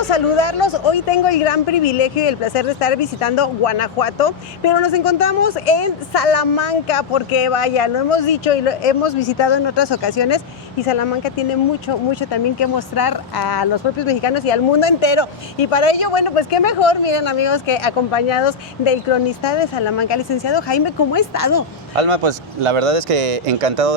gusto saludarlos. Hoy tengo el gran privilegio y el placer de estar visitando Guanajuato, pero nos encontramos en Salamanca porque vaya, lo hemos dicho y lo hemos visitado en otras ocasiones y Salamanca tiene mucho también que mostrar a los propios mexicanos y al mundo entero. Y para ello, bueno, pues qué mejor, miren amigos, que acompañados del cronista de Salamanca, licenciado Jaime, ¿cómo ha estado? Alma, pues la verdad es que encantado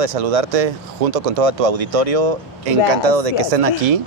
de saludarte junto con todo tu auditorio, encantado de que estén aquí.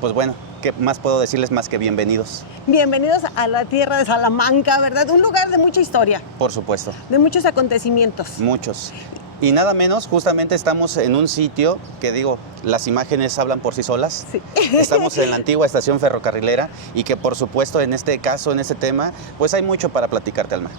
Pues bueno, ¿qué más puedo decirles más que bienvenidos? Bienvenidos a la tierra de Salamanca, ¿verdad? Un lugar de mucha historia. Por supuesto. De muchos acontecimientos. Muchos. Y nada menos, justamente estamos en un sitio que digo, las imágenes hablan por sí solas. Sí. Estamos en la antigua estación ferrocarrilera y que por supuesto en este caso, en este tema, pues hay mucho para platicarte, Alma.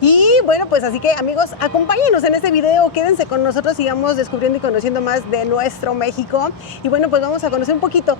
Y bueno, pues así que amigos, acompáñenos en este video, quédense con nosotros, sigamos descubriendo y conociendo más de nuestro México. Y bueno, pues vamos a conocer un poquito,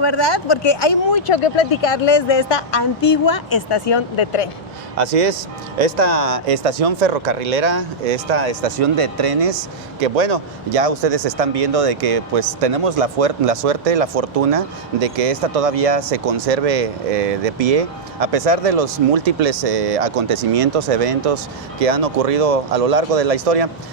¿verdad? Porque hay mucho que platicarles de esta antigua estación de tren. Así es, esta estación ferrocarrilera, esta estación de trenes, que bueno, ya ustedes están viendo de que pues tenemos la suerte, la fortuna de que esta todavía se conserve de pie, a pesar de los múltiples acontecimientos, eventos que han ocurrido a lo largo de la historia.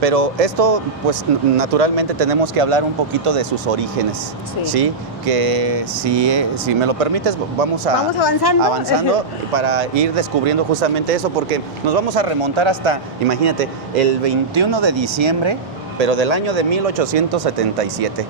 Pero esto, pues naturalmente tenemos que hablar un poquito de sus orígenes, ¿sí? Que si me lo permites, vamos avanzando para ir descubriendo justamente eso, porque nos vamos a remontar hasta, imagínate, el 21 de diciembre, pero del año de 1877.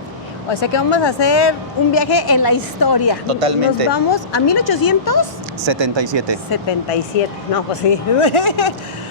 O sea que vamos a hacer un viaje en la historia. Totalmente. Nos vamos a 1877. 77. No, pues sí.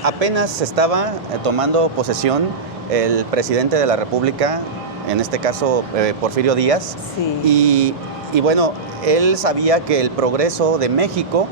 Apenas estaba tomando posesión el presidente de la República, en este caso Porfirio Díaz. Sí. Y bueno, él sabía que el progreso de México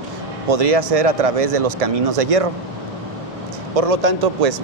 podría ser a través de los caminos de hierro. Por lo tanto, pues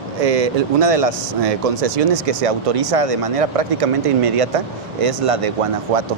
una de las concesiones que se autoriza de manera prácticamente inmediata es la de Guanajuato.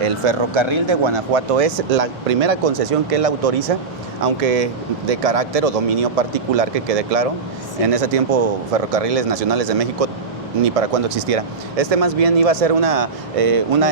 El ferrocarril de Guanajuato es la primera concesión que él autoriza, aunque de carácter o dominio particular, que quede claro. Sí. En ese tiempo, Ferrocarriles Nacionales de México ni para cuando existiera. Este más bien iba a ser una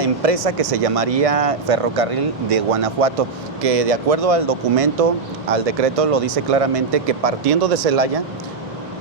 empresa que se llamaría Ferrocarril de Guanajuato, que de acuerdo al documento, al decreto, lo dice claramente que partiendo de Celaya,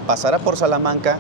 pasara por Salamanca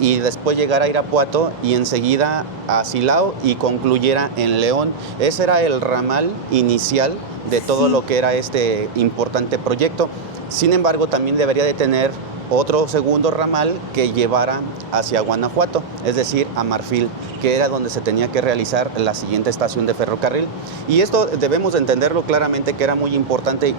y después llegara a Irapuato y enseguida a Silao y concluyera en León. Ese era el ramal inicial de todo lo que era este importante proyecto. Sin embargo, también debería de tener otro segundo ramal que llevara hacia Guanajuato, es decir, a Marfil, que era donde se tenía que realizar la siguiente estación de ferrocarril. Y esto debemos de entenderlo claramente, que era muy importante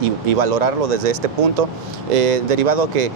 y valorarlo desde este punto, derivado que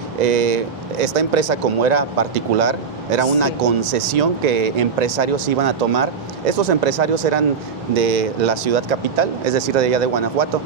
esta empresa, como era particular, era una concesión que empresarios iban a tomar. Estos empresarios eran de la ciudad capital, es decir, de allá de Guanajuato.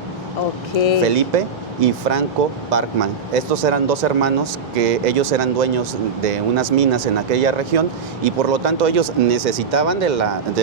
Okay. Felipe y Franco Parkman. Estos eran dos hermanos que ellos eran dueños de unas minas en aquella región y por lo tanto ellos necesitaban de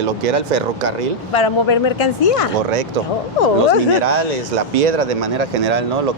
lo que era el ferrocarril. Para mover mercancía. Correcto. Los minerales, la piedra de manera general, ¿no? Lo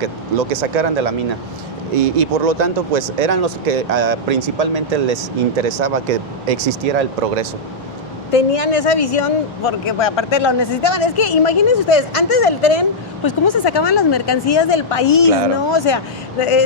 que sacaran de la mina. Y por lo tanto, pues eran los que principalmente les interesaba que existiera el progreso. Tenían esa visión porque pues, aparte lo necesitaban. Es que imagínense ustedes, antes del tren, pues cómo se sacaban las mercancías del país, claro, ¿no? O sea,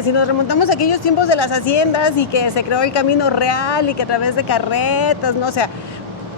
si nos remontamos a aquellos tiempos de las haciendas y que se creó el camino real y que a través de carretas, ¿no? O sea,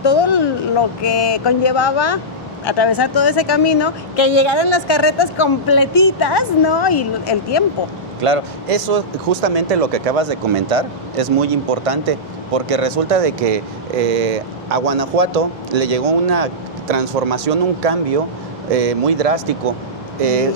todo lo que conllevaba atravesar todo ese camino, que llegaran las carretas completitas, ¿no? Y el tiempo. Claro, eso justamente lo que acabas de comentar es muy importante, porque resulta de que a Guanajuato le llegó una transformación, un cambio muy drástico.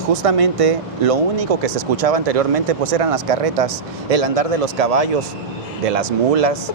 Justamente lo único que se escuchaba anteriormente pues eran las carretas, el andar de los caballos, de las mulas.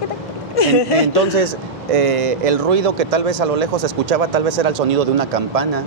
Entonces el ruido que tal vez a lo lejos se escuchaba tal vez era el sonido de una campana.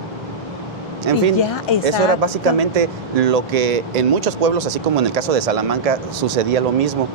En fin, eso era básicamente lo que en muchos pueblos, así como en el caso de Salamanca, sucedía lo mismo.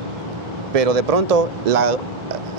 Pero de pronto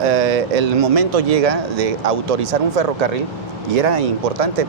el momento llega de autorizar un ferrocarril y era importante.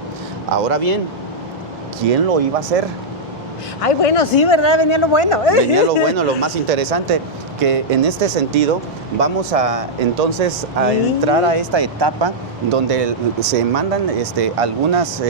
Ahora bien, ¿quién lo iba a hacer? Ay, bueno, sí, ¿verdad? Venía lo bueno. Venía lo bueno, lo más interesante, que en este sentido vamos a entonces a entrar a esta etapa donde se mandan algunas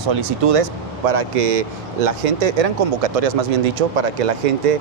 solicitudes para que la gente, eran convocatorias más bien dicho, para que la gente,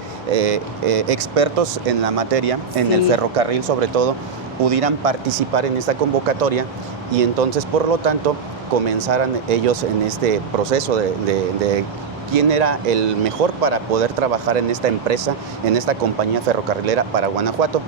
expertos en la materia, en el ferrocarril sobre todo, pudieran participar en esta convocatoria y entonces por lo tanto comenzaran ellos en este proceso de quién era el mejor para poder trabajar en esta empresa, en esta compañía ferrocarrilera para Guanajuato.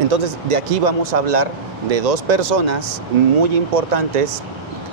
Entonces, de aquí vamos a hablar de dos personas muy importantes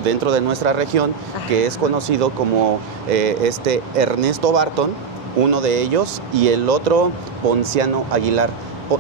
dentro de nuestra región, que es conocido como Ernesto Barton, uno de ellos, y el otro Ponciano Aguilar.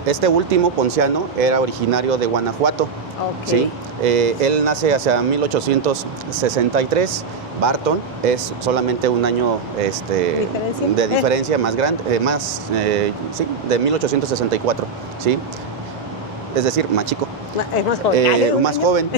Este último, Ponciano, era originario de Guanajuato. ¿Sí? Él nace hacia 1863. Barton es solamente un año de diferencia más grande, de 1864, ¿sí? Es decir, más chico. Es más joven. Más joven.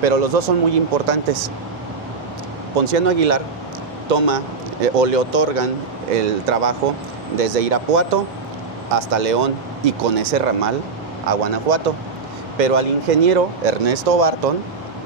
Pero los dos son muy importantes. Ponciano Aguilar toma o le otorgan el trabajo desde Irapuato hasta León y con ese ramal a Guanajuato. Pero al ingeniero Ernesto Barton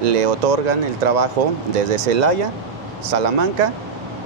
le otorgan el trabajo desde Celaya, Salamanca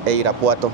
e Irapuato.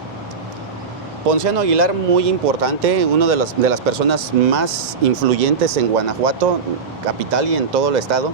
Ponciano Aguilar, muy importante, una de las personas más influyentes en Guanajuato, capital y en todo el estado.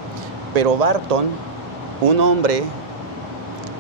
Pero Barton, un hombre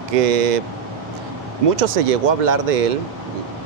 que mucho se llegó a hablar de él,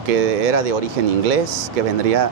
que era de origen inglés, que vendría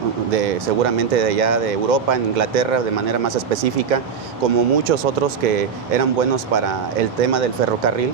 seguramente de allá de Europa, en Inglaterra de manera más específica, como muchos otros que eran buenos para el tema del ferrocarril,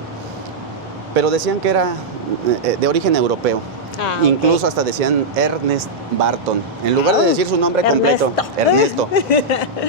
pero decían que era de origen europeo. Incluso hasta decían Ernest Barton, en lugar de decir su nombre completo, Ernesto.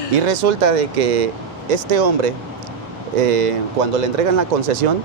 Y resulta de que este hombre, cuando le entregan la concesión,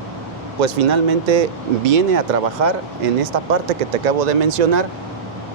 pues finalmente viene a trabajar en esta parte que te acabo de mencionar,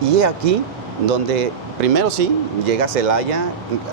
y aquí donde primero sí llega a Celaya,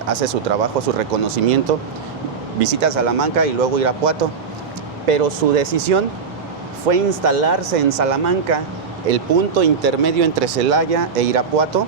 hace su trabajo, su reconocimiento, visita Salamanca y luego Irapuato, pero su decisión fue instalarse en Salamanca, el punto intermedio entre Celaya e Irapuato,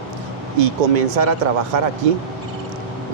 y comenzar a trabajar aquí.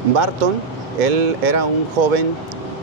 Barton, él era un joven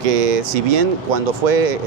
que, si bien cuando fue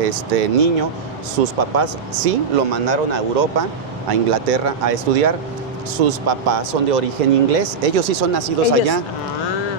niño, sus papás sí lo mandaron a Europa, a Inglaterra, a estudiar. Sus papás son de origen inglés, ellos sí son nacidos allá.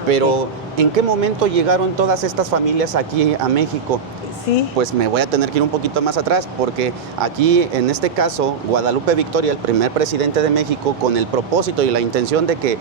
Pero ¿en qué momento llegaron todas estas familias aquí a México? Sí. Pues me voy a tener que ir un poquito más atrás, porque aquí, en este caso, Guadalupe Victoria, el primer presidente de México, con el propósito y la intención de que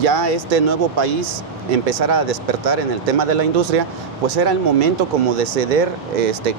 ya este nuevo país empezara a despertar en el tema de la industria, pues era el momento como de ceder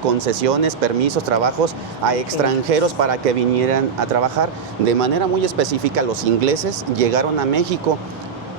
concesiones, permisos, trabajos a extranjeros para que vinieran a trabajar. De manera muy específica, los ingleses llegaron a México,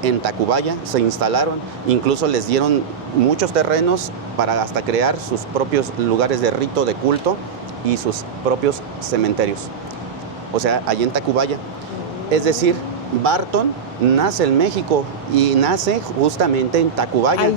en Tacubaya, se instalaron, incluso les dieron muchos terrenos para hasta crear sus propios lugares de rito, de culto, y sus propios cementerios. O sea, allí en Tacubaya. Es decir, Barton nace en México y nace justamente en Tacubaya.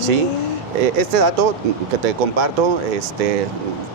¿Sí? Este dato que te comparto,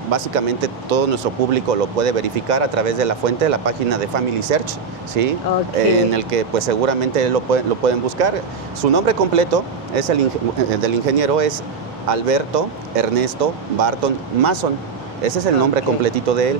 básicamente todo nuestro público lo puede verificar a través de la fuente de la página de Family Search, ¿sí? En el que pues seguramente lo pueden buscar. Su nombre completo es del ingeniero es Alberto Ernesto Barton Mason. Ese es el nombre completito de él.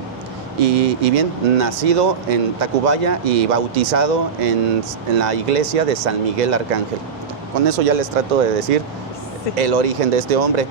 Y bien, nacido en Tacubaya y bautizado en la iglesia de San Miguel Arcángel. Con eso ya les trato de decir el origen de este hombre.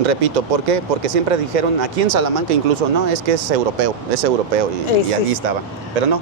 Repito, ¿por qué? Porque siempre dijeron, aquí en Salamanca incluso, no, es que es europeo, y allí estaba. Pero no,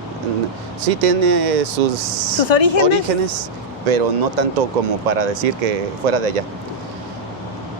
sí tiene sus orígenes, pero no tanto como para decir que fuera de allá.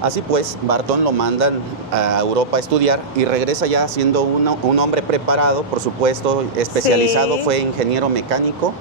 Así pues, Barton lo mandan a Europa a estudiar y regresa ya siendo un hombre preparado, por supuesto, especializado, fue ingeniero mecánico,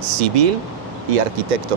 civil y arquitecto.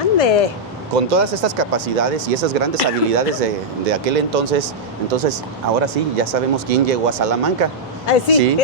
¡Ande! Con todas estas capacidades y esas grandes habilidades de aquel entonces, ahora sí, ya sabemos quién llegó a Salamanca. ¿Sí?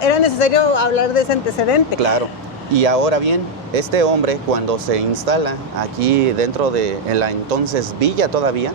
Era necesario hablar de ese antecedente. Claro. Y ahora bien, este hombre, cuando se instala aquí dentro en la entonces villa todavía,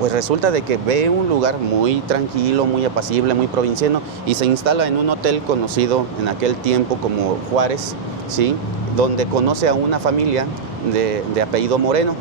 pues resulta de que ve un lugar muy tranquilo, muy apacible, muy provinciano, y se instala en un hotel conocido en aquel tiempo como Juárez, ¿sí? Donde conoce a una familia de apellido Moreno.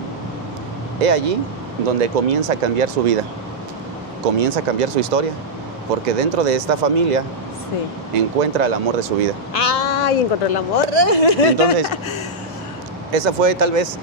He allí donde comienza a cambiar su vida, comienza a cambiar su historia, porque dentro de esta familia encuentra el amor de su vida. ¡Ay, encontró el amor! Entonces, esa fue tal vez,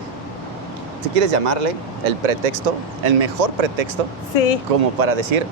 si quieres llamarle, el pretexto, el mejor pretexto, como para decir,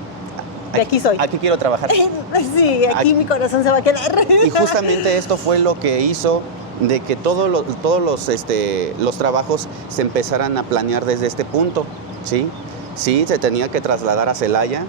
de aquí soy. Aquí quiero trabajar. Sí, aquí mi corazón se va a quedar. Y justamente esto fue lo que hizo de que todos los trabajos se empezaran a planear desde este punto, ¿sí? Sí, se tenía que trasladar a Celaya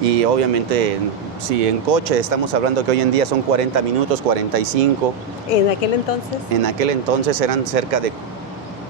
y obviamente si en coche estamos hablando que hoy en día son 40 minutos, 45. ¿En aquel entonces? En aquel entonces eran cerca de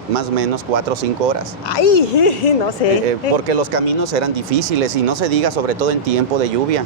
más o menos 4 o 5 horas. ¡Ay! No sé. Porque los caminos eran difíciles y no se diga sobre todo en tiempo de lluvia.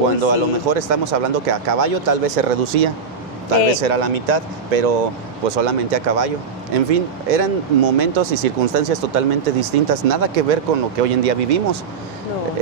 Cuando a lo mejor estamos hablando que a caballo tal vez se reducía, tal vez era la mitad, pero pues solamente a caballo. En fin, eran momentos y circunstancias totalmente distintas, nada que ver con lo que hoy en día vivimos. No.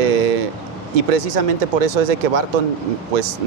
Y precisamente por eso es de que Barton, pues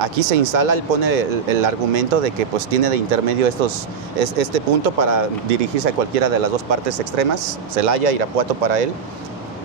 aquí se instala, él pone el argumento de que pues tiene de intermedio este punto para dirigirse a cualquiera de las dos partes extremas, Celaya, Irapuato para él,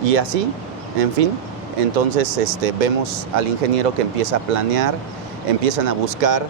y así, en fin. Entonces vemos al ingeniero que empieza a planear, empiezan a buscar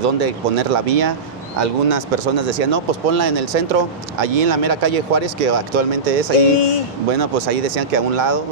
dónde poner la vía. Algunas personas decían, no, pues ponla en el centro, allí en la mera calle Juárez, que actualmente es ahí. Bueno, pues ahí decían que a un lado,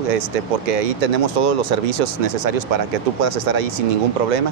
porque ahí tenemos todos los servicios necesarios para que tú puedas estar ahí sin ningún problema.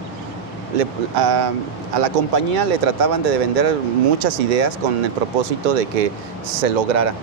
A la compañía le trataban de vender muchas ideas con el propósito de que se lograra.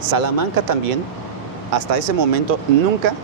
Salamanca también, hasta ese momento, nunca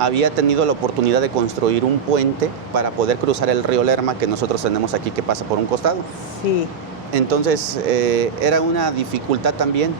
había tenido la oportunidad de construir un puente para poder cruzar el río Lerma que nosotros tenemos aquí, que pasa por un costado. Sí. Entonces, era una dificultad también.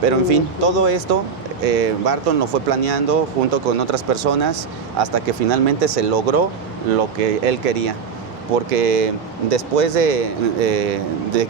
Pero, en fin, todo esto, Barton lo fue planeando junto con otras personas hasta que finalmente se logró lo que él quería. Porque después de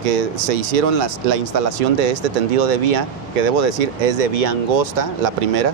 que se hicieron la instalación de este tendido de vía, que debo decir es de vía angosta, la primera,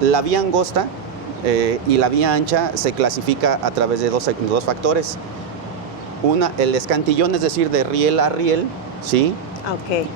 la vía angosta y la vía ancha se clasifica a través de dos factores. Una, el escantillón, es decir, de riel a riel, ¿sí? Okay.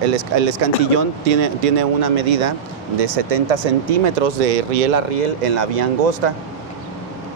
El escantillón tiene una medida de 70 centímetros de riel a riel en la vía angosta,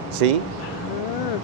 ¿sí?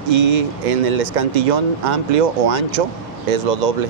Y en el escantillón amplio o ancho es lo doble.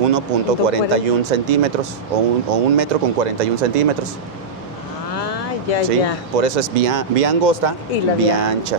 1.41 centímetros o 1 metro con 41 centímetros. ¿Sí? Ya. Por eso es vía angosta y la vía ancha.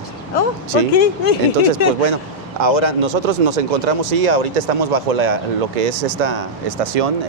¿Sí? Okay. Entonces, pues bueno, ahora nosotros nos encontramos, sí, ahorita estamos bajo lo que es esta estación.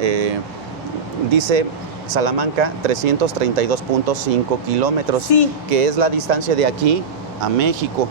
Dice Salamanca 332.5 kilómetros, que es la distancia de aquí a México.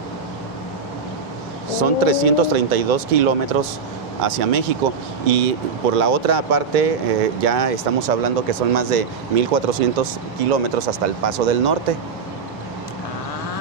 Son 332 kilómetros hacia México, y por la otra parte ya estamos hablando que son más de 1.400 kilómetros hasta el Paso del Norte.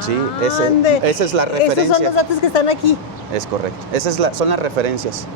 Sí, esa es la referencia. Esos son los datos que están aquí. Es correcto, son las referencias.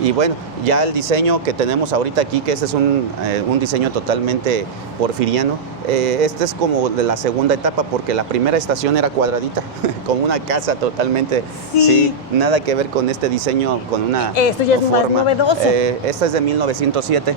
Y bueno, ya el diseño que tenemos ahorita aquí, que este es un diseño totalmente porfiriano, este es como de la segunda etapa, porque la primera estación era cuadradita, como una casa totalmente, sí, nada que ver con este diseño, con una Esto ya es más novedoso. Esta es de 1907.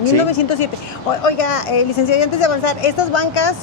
1907. ¿Sí? Oiga, licenciado, y antes de avanzar, estas bancas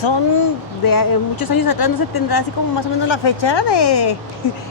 son de muchos años atrás, ¿no se tendrá así como más o menos la fecha de...?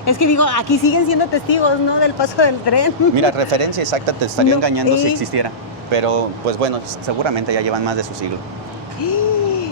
Es que digo, aquí siguen siendo testigos, ¿no?, del paso del tren. Mira, referencia exacta te estaría engañando si existiera, pero pues bueno, seguramente ya llevan más de su siglo.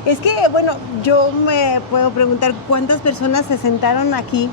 Es que, bueno, yo me puedo preguntar cuántas personas se sentaron aquí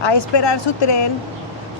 a esperar su tren,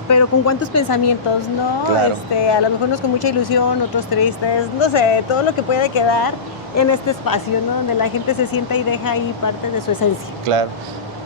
pero con cuántos pensamientos, ¿no? Claro. A lo mejor unos con mucha ilusión, otros tristes, no sé, todo lo que puede quedar en este espacio, ¿no?, donde la gente se sienta y deja ahí parte de su esencia. Claro.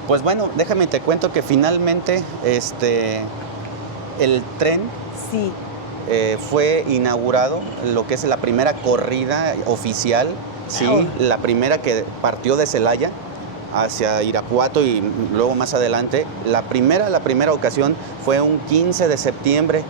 Pues bueno, déjame te cuento que finalmente el tren fue inaugurado, lo que es la primera corrida oficial, sí, la primera que partió de Celaya hacia Irapuato y luego más adelante. La primera ocasión fue un 15 de septiembre,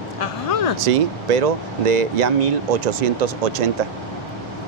sí, pero de ya 1880.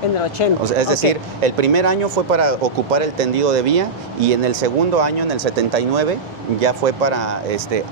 En el 80. O sea, es decir, el primer año fue para ocupar el tendido de vía y en el segundo año, en el 79, ya fue para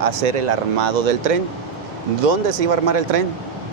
hacer el armado del tren. ¿Dónde se iba a armar el tren?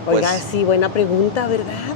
Oiga, sí, buena pregunta, ¿verdad?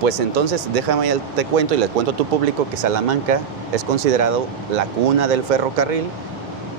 Pues entonces, déjame, te cuento y les cuento a tu público que Salamanca es considerado la cuna del ferrocarril,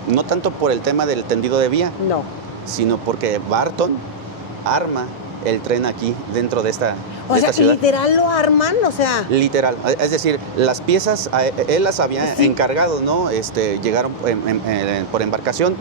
no tanto por el tema del tendido de vía, no, sino porque Barton arma el tren aquí, dentro de esta O sea, ciudad. literal lo arman, o sea... Literal, es decir, las piezas, él las había encargado, ¿no? Llegaron por embarcación,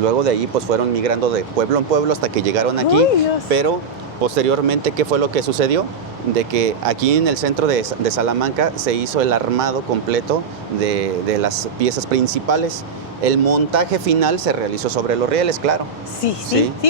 luego de ahí pues fueron migrando de pueblo en pueblo hasta que llegaron aquí, pero posteriormente, ¿qué fue lo que sucedió? De que aquí en el centro de Salamanca se hizo el armado completo de las piezas principales. El montaje final se realizó sobre los rieles, claro. Sí,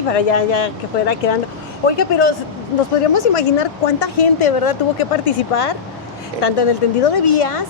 para ya que fuera quedando. Oiga, pero nos podríamos imaginar cuánta gente, ¿verdad?, tuvo que participar, tanto en el tendido de vías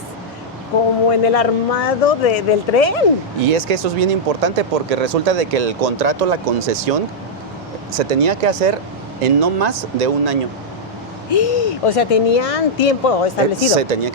como en el armado del tren. Y es que eso es bien importante porque resulta de que el contrato, la concesión, se tenía que hacer en no más de un año. O sea, tenían tiempo establecido. Se tenía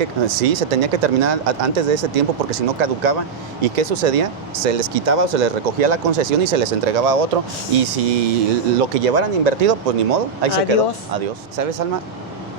que terminar antes de ese tiempo porque si no caducaba. ¿Y qué sucedía? Se les quitaba o se les recogía la concesión y se les entregaba a otro. Y si lo que llevaran invertido, pues ni modo, ahí se quedó. Adiós. ¿Sabes, Alma?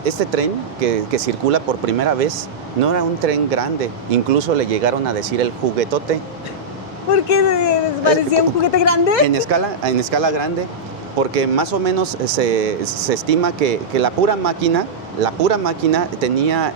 Este tren que circula por primera vez no era un tren grande. Incluso le llegaron a decir el juguetote. ¿Por qué les parecía un juguete grande? En escala grande. Porque más o menos se estima que la pura máquina tenía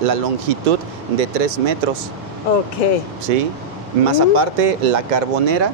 la longitud de 3 metros. Ok. ¿Sí? Más aparte, la carbonera,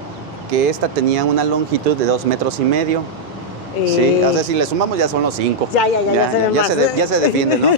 que esta tenía una longitud de 2,5 metros. Sí, o sea, si le sumamos ya son los 5. Ya se defiende, ¿no?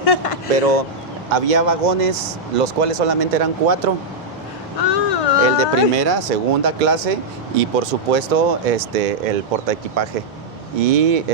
Pero había vagones, los cuales solamente eran 4. El de primera, segunda clase y por supuesto el portaequipaje y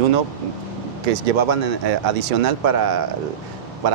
uno que llevaban adicional para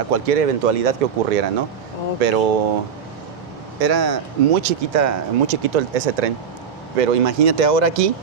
cualquier eventualidad que ocurriera, ¿no? Okay. Pero era muy chiquito ese tren. Pero imagínate ahora aquí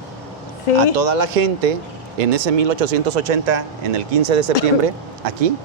a toda la gente en ese 1880, en el 15 de septiembre, aquí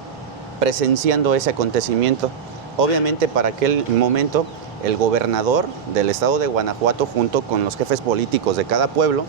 presenciando ese acontecimiento. Obviamente para aquel momento el gobernador del estado de Guanajuato junto con los jefes políticos de cada pueblo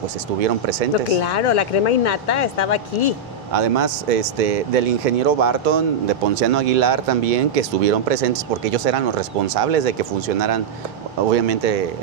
pues estuvieron presentes. Claro, la crema innata estaba aquí. Además del ingeniero Barton, de Ponciano Aguilar también, que estuvieron presentes porque ellos eran los responsables de que funcionaran obviamente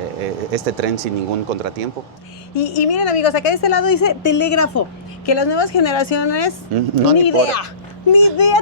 este tren sin ningún contratiempo. Y miren amigos, acá de este lado dice telégrafo, que las nuevas generaciones ni idea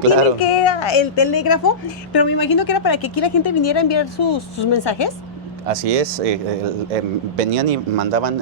tienen que era el telégrafo, pero me imagino que era para que aquí la gente viniera a enviar sus mensajes. Así es, venían y mandaban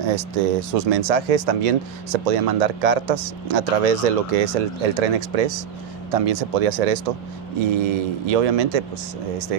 sus mensajes, también se podían mandar cartas a través de lo que es el Tren Express, también se podía hacer esto y obviamente pues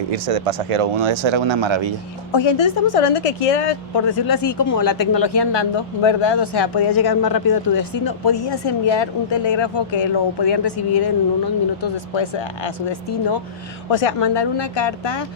irse de pasajero uno, eso era una maravilla. Oye, entonces estamos hablando que aquí era, por decirlo así, como la tecnología andando, ¿verdad? O sea, podías llegar más rápido a tu destino, podías enviar un telégrafo que lo podían recibir en unos minutos después a su destino, o sea, mandar una carta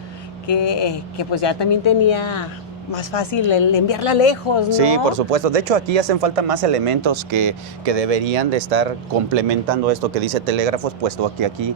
que pues ya también tenía más fácil el enviarla lejos, ¿no? Sí, por supuesto. De hecho, aquí hacen falta más elementos que deberían de estar complementando esto que dice telégrafos, puesto que aquí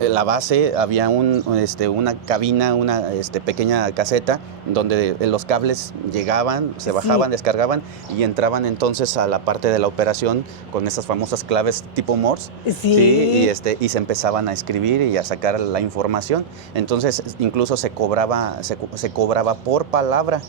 la base había una cabina, una pequeña caseta donde los cables llegaban, se bajaban, descargaban y entraban entonces a la parte de la operación con esas famosas claves tipo Morse. Sí. Y se empezaban a escribir y a sacar la información. Entonces, incluso se cobraba por palabra.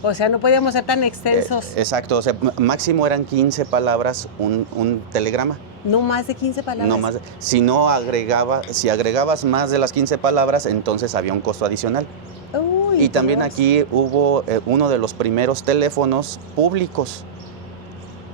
O sea, no podíamos ser tan extensos. Exacto, o sea, máximo eran 15 palabras un telegrama. No más de 15 palabras. No más. Si agregabas más de las 15 palabras, entonces había un costo adicional. Uy, y también aquí hubo uno de los primeros teléfonos públicos.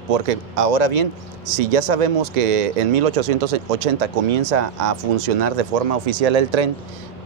Porque ahora bien, si ya sabemos que en 1880 comienza a funcionar de forma oficial el tren,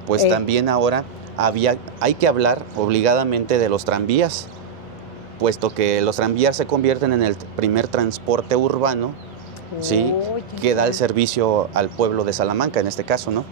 pues también ahora hay que hablar obligadamente de los tranvías, puesto que los tranvías se convierten en el primer transporte urbano, ¿sí? Que da el servicio al pueblo de Salamanca, en este caso, ¿no?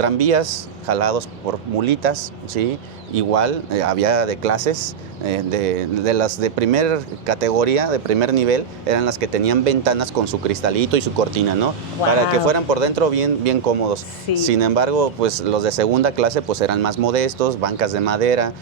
tranvías jalados por mulitas, ¿sí? Igual había de clases, de las de primer categoría, de primer nivel, eran las que tenían ventanas con su cristalito y su cortina, ¿no? Wow. Para que fueran por dentro bien cómodos. Sí. Sin embargo, pues los de segunda clase pues eran más modestos, bancas de madera,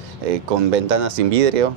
con ventanas sin vidrio.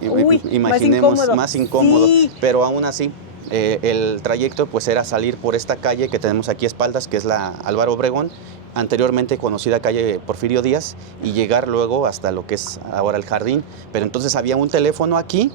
Uy, imaginemos, más incómodo, sí. Pero aún así el trayecto pues era salir por esta calle que tenemos aquí a espaldas, que es la Álvaro Obregón, anteriormente conocida calle Porfirio Díaz, y llegar luego hasta lo que es ahora el jardín. Pero entonces había un teléfono aquí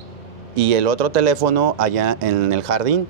y el otro teléfono allá en el jardín,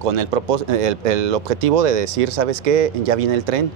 con el objetivo de decir, ¿sabes qué? Ya viene el tren,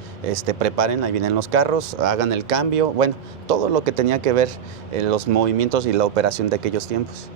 preparen, ahí vienen los carros, hagan el cambio. Bueno, todo lo que tenía que ver los movimientos y la operación de aquellos tiempos.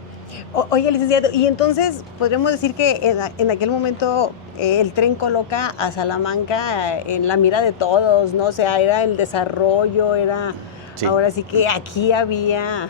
Oye, licenciado, y entonces podríamos decir que en aquel momento el tren coloca a Salamanca en la mira de todos, ¿no? O sea, era el desarrollo, era... Sí. Ahora sí que aquí había...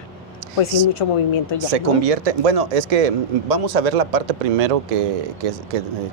Pues sí, mucho movimiento ya. Se convierte, bueno, es que vamos a ver la parte primero que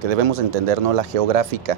debemos entender, ¿no? La geográfica.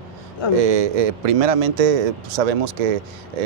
Primeramente, sabemos que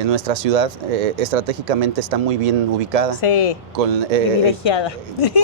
nuestra ciudad estratégicamente está muy bien ubicada. Sí, privilegiada.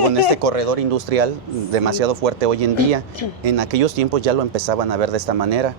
Con este corredor industrial demasiado fuerte hoy en día. En aquellos tiempos ya lo empezaban a ver de esta manera.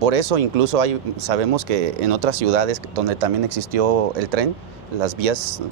Por eso incluso sabemos que en otras ciudades donde también existió el tren, las vías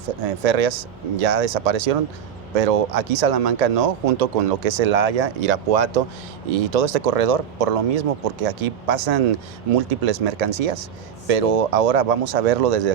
férreas ya desaparecieron, pero aquí Salamanca no, junto con lo que es El Haya, Irapuato y todo este corredor, por lo mismo, porque aquí pasan múltiples mercancías, pero ahora vamos a verlo desde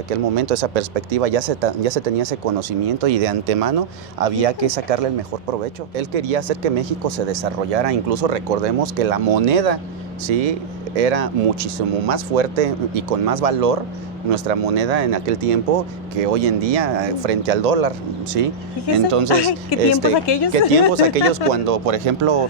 aquel momento, esa perspectiva, ya se tenía ese conocimiento y de antemano había que sacarle el mejor provecho. Él quería hacer que México se desarrollara, incluso recordemos que la moneda, sí, era muchísimo más fuerte y con más valor nuestra moneda en aquel tiempo que hoy en día frente al dólar, ¿sí? Fíjese. Entonces, ay, ¿qué tiempos aquellos? ¿Qué tiempos aquellos cuando, por ejemplo,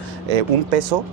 un peso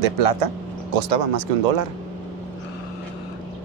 de plata costaba más que $1?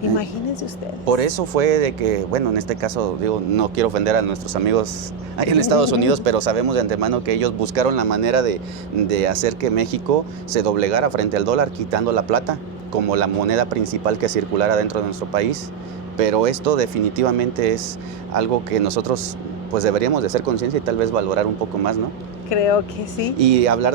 Imagínense ustedes. Por eso fue de que, bueno, en este caso, digo, no quiero ofender a nuestros amigos ahí en Estados Unidos, pero sabemos de antemano que ellos buscaron la manera de hacer que México se doblegara frente al dólar, quitando la plata como la moneda principal que circulara dentro de nuestro país. Pero esto definitivamente es algo que nosotros pues deberíamos de hacer conciencia y tal vez valorar un poco más, ¿no? Creo que sí. Y hablar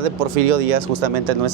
de Porfirio Díaz justamente no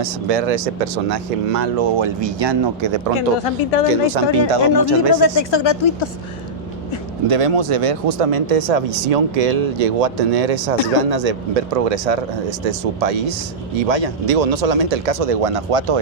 es ver ese personaje malo o el villano que de pronto... Que nos han pintado en la historia, en los libros de texto gratuitos. Debemos de ver justamente esa visión que él llegó a tener, esas ganas de ver progresar su país. Y vaya, digo, no solamente el caso de Guanajuato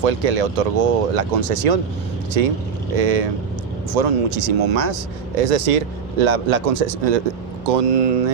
fue el que le otorgó la concesión, ¿sí? Fueron muchísimo más, es decir, con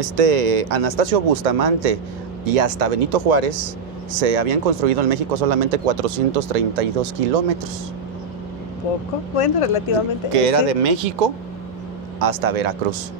Anastasio Bustamante y hasta Benito Juárez se habían construido en México solamente 432 kilómetros. Poco, bueno, relativamente. Que era de México hasta Veracruz.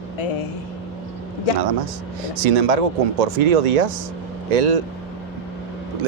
Ya. Nada más. Sin embargo, con Porfirio Díaz, él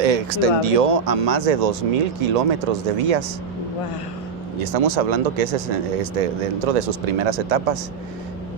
extendió a más de 2,000 kilómetros de vías. Wow. Y estamos hablando que ese es dentro de sus primeras etapas.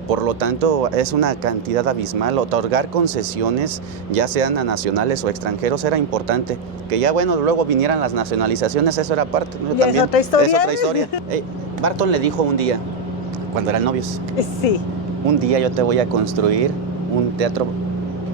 Por lo tanto, es una cantidad abismal. Otorgar concesiones, ya sean a nacionales o extranjeros, era importante. Que ya, bueno, luego vinieran las nacionalizaciones, eso era parte. ¿No? También, ¿es otra historia? Es otra historia. Barton le dijo un día, cuando eran novios, sí, un día yo te voy a construir un teatro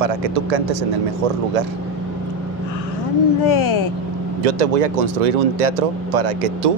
para que tú cantes en el mejor lugar. ¡Ande! Yo te voy a construir un teatro para que tú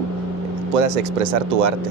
puedas expresar tu arte.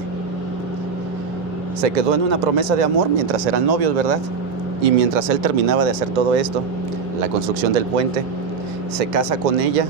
Se quedó en una promesa de amor mientras eran novios, ¿verdad? Y mientras él terminaba de hacer todo esto, la construcción del puente, se casa con ella.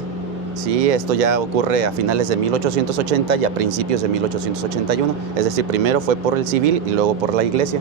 Sí, esto ya ocurre a finales de 1880 y a principios de 1881. Es decir, primero fue por el civil y luego por la iglesia.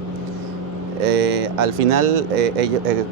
Al final,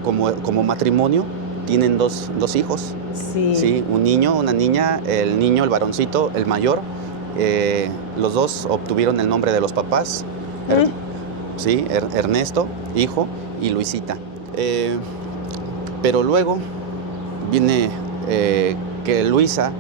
como matrimonio, tienen dos hijos. Sí. Sí, un niño, una niña. El niño, el varoncito, el mayor. Los dos obtuvieron el nombre de los papás. Sí, Ernesto, hijo, y Luisita. Pero luego viene que Luisa,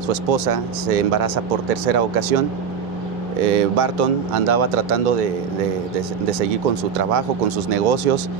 su esposa, se embaraza por tercera ocasión. Barton andaba tratando de seguir con su trabajo, con sus negocios.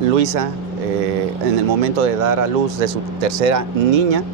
Luisa, en el momento de dar a luz de su tercera niña,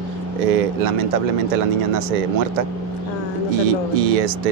lamentablemente la niña nace muerta.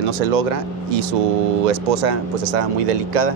no se logra, y su esposa pues estaba muy delicada.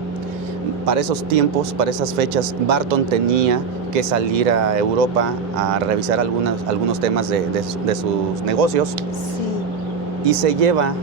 Para esos tiempos, para esas fechas, Barton tenía que salir a Europa a revisar algunos temas de sus negocios. Sí. Y se lleva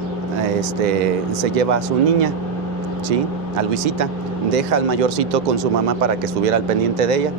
a su niña, ¿sí? A Luisita. Deja al mayorcito con su mamá para que estuviera al pendiente de ella,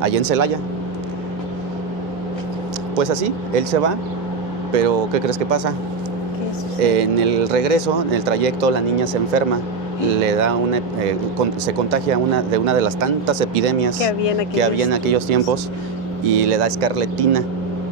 allá en Celaya. Pues así, él se va, pero ¿qué crees que pasa? ¿Qué sucede? En el regreso, en el trayecto, la niña se enferma, le da se contagia de una de las tantas epidemias que había en aquellos tiempos, y le da escarletina.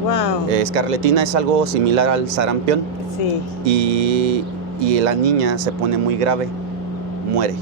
Wow. Escarletina es algo similar al sarampión. Sí. Y la niña se pone muy grave, muere.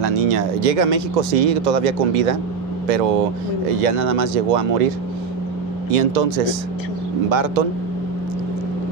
La niña llega a México, sí, todavía con vida, pero ya nada más llegó a morir. Y entonces Barton,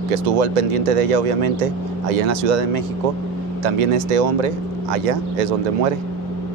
que estuvo al pendiente de ella obviamente, allá en la Ciudad de México, también este hombre allá es donde muere,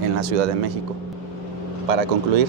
en la Ciudad de México. Para concluir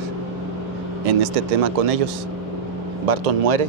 en este tema con ellos, Barton muere,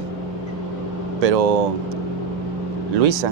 pero Luisa,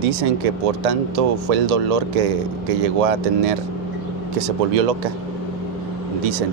dicen que por tanto fue el dolor que llegó a tener, que se volvió loca. Dicen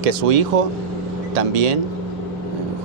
que su hijo también,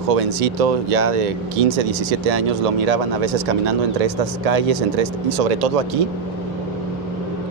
jovencito, ya de 15, 17 años, lo miraban a veces caminando entre estas calles, y sobre todo aquí,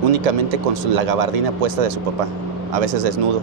únicamente con la gabardina puesta de su papá, a veces desnudo,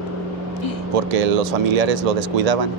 porque los familiares lo descuidaban.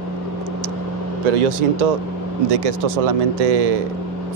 Pero yo siento de que esto solamente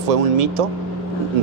fue un mito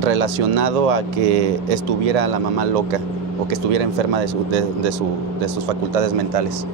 relacionado a que estuviera la mamá loca o que estuviera enferma de sus facultades mentales.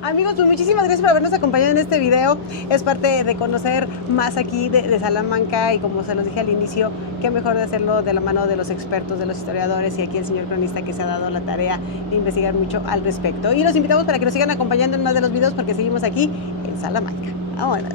Amigos, pues muchísimas gracias por habernos acompañado en este video. Es parte de conocer más aquí de Salamanca, y como se los dije al inicio, qué mejor de hacerlo de la mano de los expertos, de los historiadores, y aquí el señor cronista que se ha dado la tarea de investigar mucho al respecto. Y los invitamos para que nos sigan acompañando en más de los videos, porque seguimos aquí en Salamanca. Vámonos.